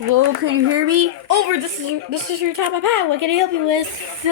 Hello, can you hear me? Over. This is your time of Pat. What can I help you with?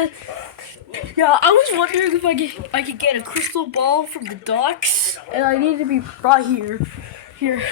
Yeah, I was wondering if I could get a crystal ball from the docks, and I need to be right here. Here.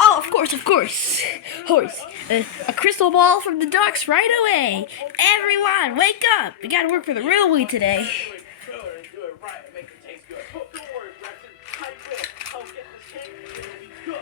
Oh, of course. Horse. A crystal ball from the docks right away. Everyone, wake up! We gotta work for the railway today.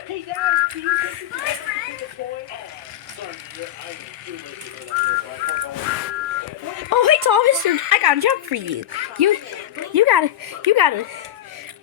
Hey, Dad, can you take the Oh, hey Thomas, I got a job for you. You gotta.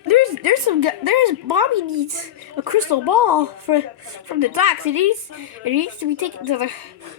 There's Bobby needs a crystal ball from the docks. It needs to be taken to the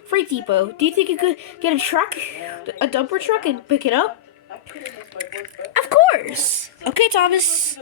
freight depot. Do you think you could get a dumper truck, and pick it up? Of course. Okay, Thomas.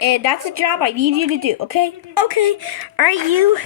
And that's a job I need you to do. Okay. Okay. Are you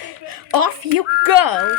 off? You go.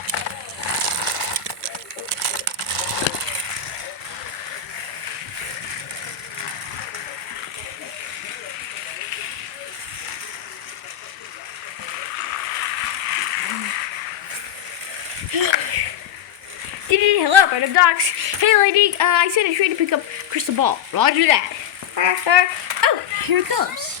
Hello, Random Docs. Hey, lady, I sent a train to pick up Crystal Ball. Roger that. Oh, here it comes.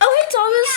Oh, hey, Thomas.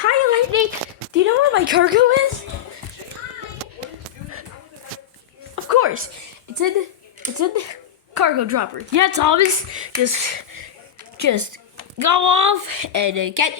Hi, Lightning. Do you know where my cargo is? Of course. It's in the cargo dropper. Yeah, Thomas. Just go off and get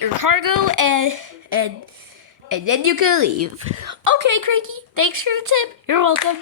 your cargo and then you can leave. Okay, Cranky. Thanks for the tip. You're welcome.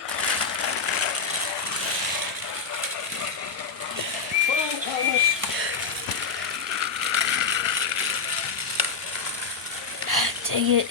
Dang it.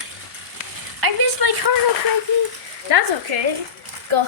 I missed my cargo, Cranky. That's okay. Go.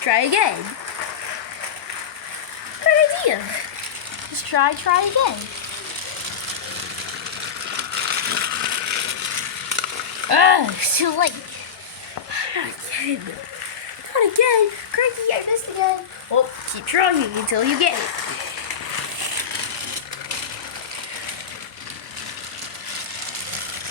Try again. Good idea. Just try again. It's too late. Not again. Cranky, I missed again. Well, keep trying until you get it.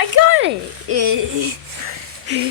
I got it.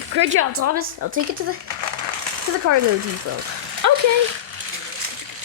Great job, Thomas. I'll take it to the cargo depot. Okay.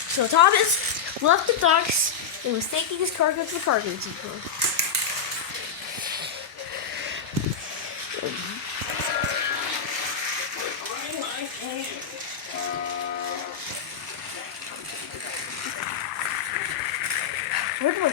So Thomas left the docks and was taking his cargo to the cargo depot. Where do I?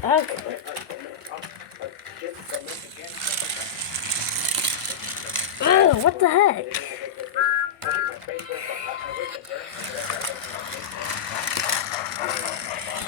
Okay. Ugh, what the heck?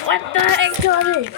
What the heck got it?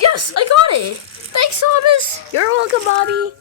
Yes, I got it. Thanks, Thomas. You're welcome, Bobby.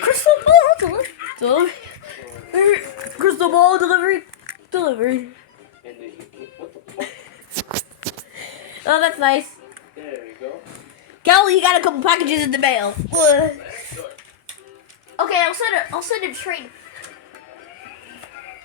Crystal ball delivery. Crystal ball delivery. Delivered. Oh, that's nice. There you go. Kelly, you got a couple packages in the mail. Okay, I'll send a train.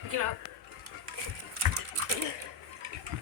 Pick it up.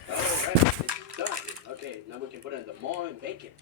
Alright, it's done. Okay, now we can put it in the maw and bake it.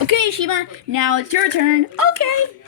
Okay, Shima, now it's your turn. Okay.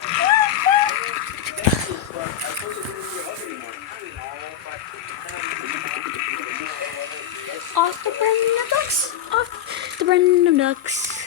Off the Brandon Ducks. Off the Brandon Ducks.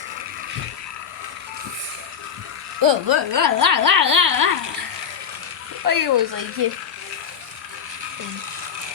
I always like it.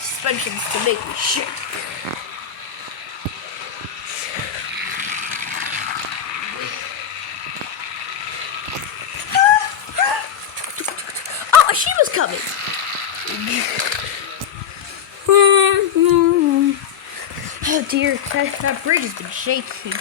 Suspensions to make me shit. Oh, she was coming. Oh dear, that bridge has been shaking.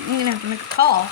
I'm gonna have to make a call.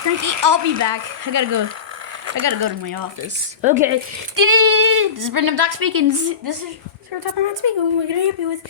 Frankie, I'll be back. I gotta go to my office. Okay. This is Brandon Doc speaking. This is Sir Top Man speaking. What can I help you with?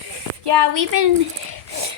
Yeah, we've been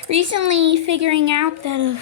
recently figuring out that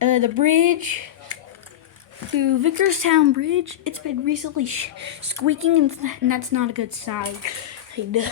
the bridge to Victorstown Bridge, it's been recently squeaking, and that's not a good sign. We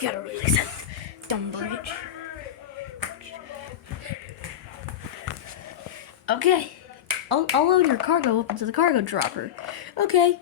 gotta release that dumb bridge. Okay, I'll load your cargo up into the cargo dropper. Okay.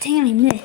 Damn, I missed.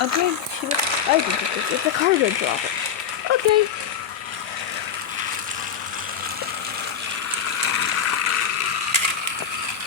Okay, I think it's a cargo dropper. Okay.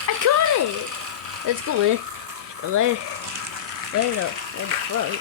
I got it! Let's go in. Lay it up on the front.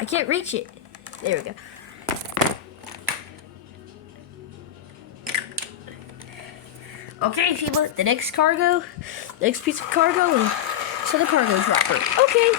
I can't reach it. There we go. Okay, Sheba, the next piece of cargo is to the cargo dropper. Okay.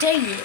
Dang it.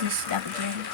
Let's stop again.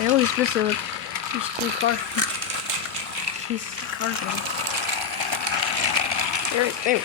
I always miss it with these cargo. There.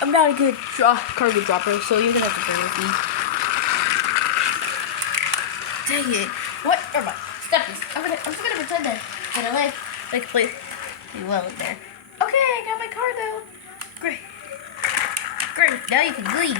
I'm not a good cargo dropper, so you're gonna have to bear with me. Dang it. What? Never mind. Stop this. I'm just gonna pretend that I can play well in there. Okay, I got my cargo. Great. Now you can leave.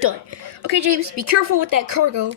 Done. Okay, James, be careful with that cargo.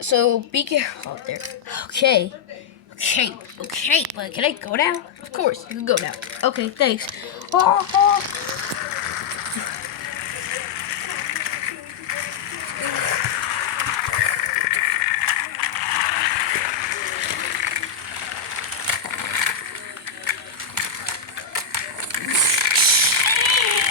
So be careful out there. Okay, but can I go now? Of course, you can go now. Okay, thanks.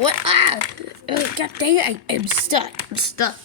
What? Ah! God dang it! I'm stuck. I'm stuck.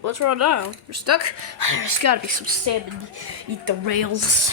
What's wrong now? You're stuck? There's gotta be some salmon. Eat the rails.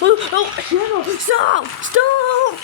Oh, no! Stop! Stop!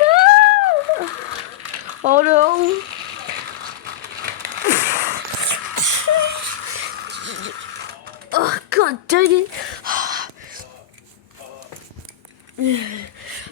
No! Oh no! Oh, God dang it! I'm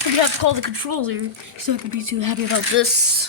gonna have to call the controller. He's not gonna be too happy about this.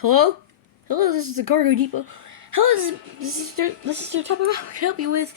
Hello? Hello, this is the Cargo Depot. Hello, this is your type of I can help you with.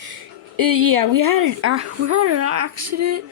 Yeah, we had an accident.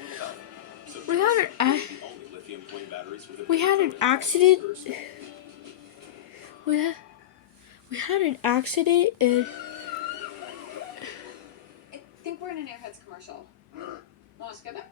We had an accident. We had an accident and I think we're in an Airheads commercial. Want us to go there?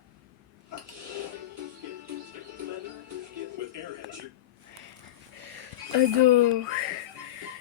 With Airheads, you're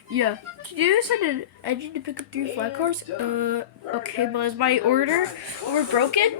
yeah. Can you send an engine to pick up 3 flat cars? Okay, but is my order broken?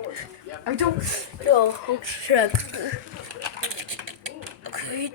I don't know. I'll check. Okay.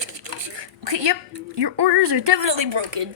Okay, yep. Your orders are definitely broken.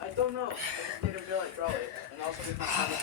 I don't know. I just didn't feel like probably. And also because I was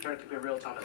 trying to keep it real time.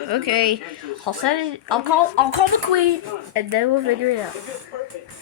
Okay. I'll send it. I'll call the queen, and then we'll figure it out. It feels perfect.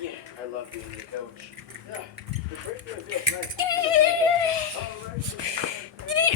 Yeah, I love being the coach. Yeah, the first one feels nice.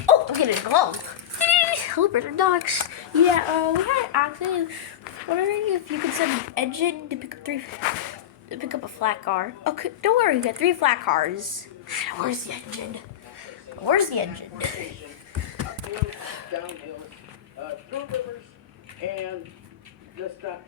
Oh, I'm getting a glove. Hello, brother dogs. Yeah, we had an accident. Wondering if you could send an engine to pick up a flat car. Okay, don't worry, we got 3 flat cars. Where's the engine? Where's the engine? Downhill, 2 rivers, and let's not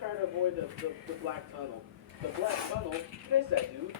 try to avoid the black tunnel. The black tunnel? What is that, dude?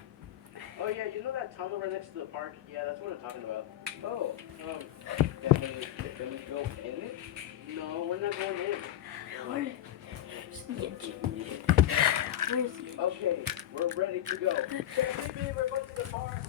Oh yeah, you know that tunnel right next to the park? Yeah, that's what I'm talking about. Oh, can we go in it? No, we're not going in. Where's the engine? Where's the engine? Okay, we're ready to go. We're going to the park.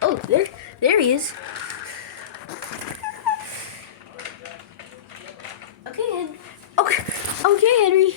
Oh, there he is. Okay, okay, Henry.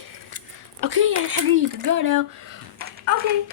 Okay, Henry, you can go now. Okay.